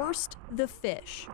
First, the fish,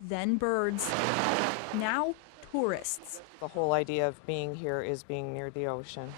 then birds, now tourists. The whole idea of being here is being near the ocean.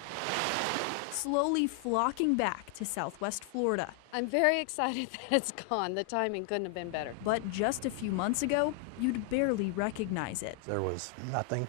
Slowly flocking back to Southwest Florida. I'm very excited that it's gone. The timing couldn't have been better. But just a few months ago, you'd barely recognize it. There was nothing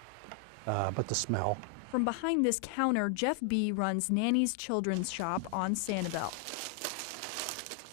but the smell. From behind this counter, Jeff B. runs Nanny's Children's Shop on Sanibel.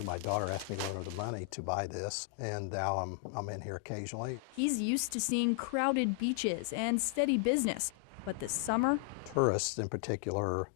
My daughter asked me to loan her the money to buy this, and now I'm in here occasionally. He's used to seeing crowded beaches and steady business, but this summer, Tourists in particular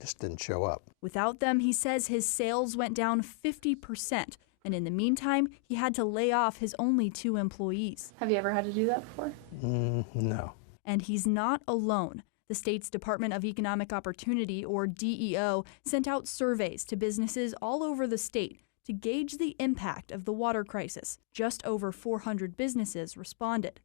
just didn't show up. without them, he says his sales went down 50%, and in the meantime, he had to lay off his only 2 employees. Have you ever had to do that before? No. And he's not alone. The state's Department of Economic Opportunity, or DEO, sent out surveys to businesses all over the state to gauge the impact of the water crisis. Just over 400 businesses responded.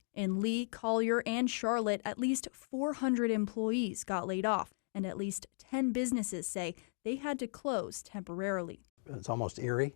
In Lee, Collier, and Charlotte, at least 400 employees got laid off, and at least 10 businesses say they had to close temporarily. It's almost eerie,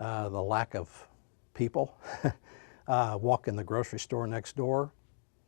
the lack of people. Walk in the grocery store next door,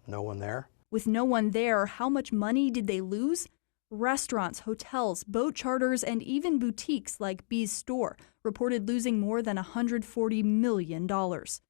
no one there. With no one there, how much money did they lose? Restaurants, hotels, boat charters, and even boutiques like B's store reported losing more than $140 million.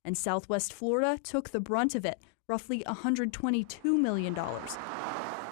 And Southwest Florida took the brunt of it, roughly $122 million.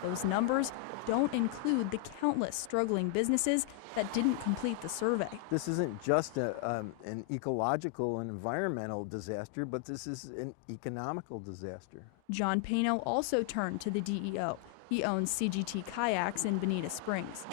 Those numbers don't include the countless struggling businesses that didn't complete the survey. This isn't just an ecological and environmental disaster, but this is an economical disaster. John Pano also turned to the DEO. He owns CGT Kayaks in Bonita Springs.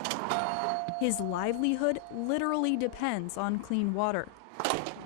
His livelihood literally depends on clean water.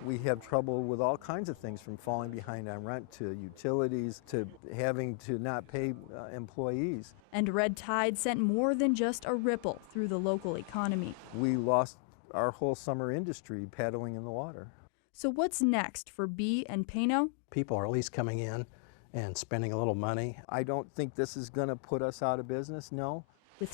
We have trouble with all kinds of things, from falling behind on rent to utilities to having to not pay employees. And red tide sent more than just a ripple through the local economy. We lost our whole summer industry paddling in the water. So what's next for B and Pano? People are at least coming in and spending a little money. I don't think this is going to put us out of business, no. With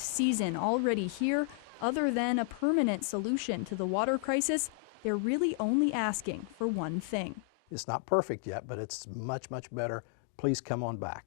season already here, other than a permanent solution to the water crisis, they're really only asking for one thing. It's not perfect yet, but it's much, much better. Please come on back.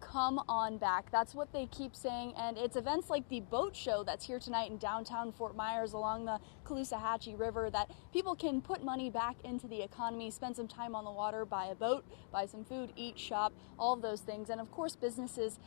Come on back. That's what they keep saying, and it's events like the boat show that's here tonight in downtown Fort Myers along the Caloosahatchee River that people can put money back into the economy, spend some time on the water, buy a boat, buy some food, eat, shop, all of those things. And of course, businesses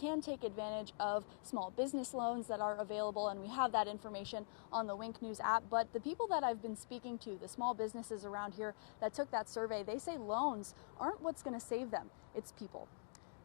can take advantage of small business loans that are available, and we have that information on the Wink News app. But the people that I've been speaking to, the small businesses around here that took that survey, they say loans aren't what's going to save them. It's people.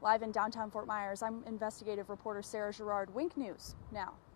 Live in downtown Fort Myers, I'm investigative reporter Sarah Girard, Wink News now.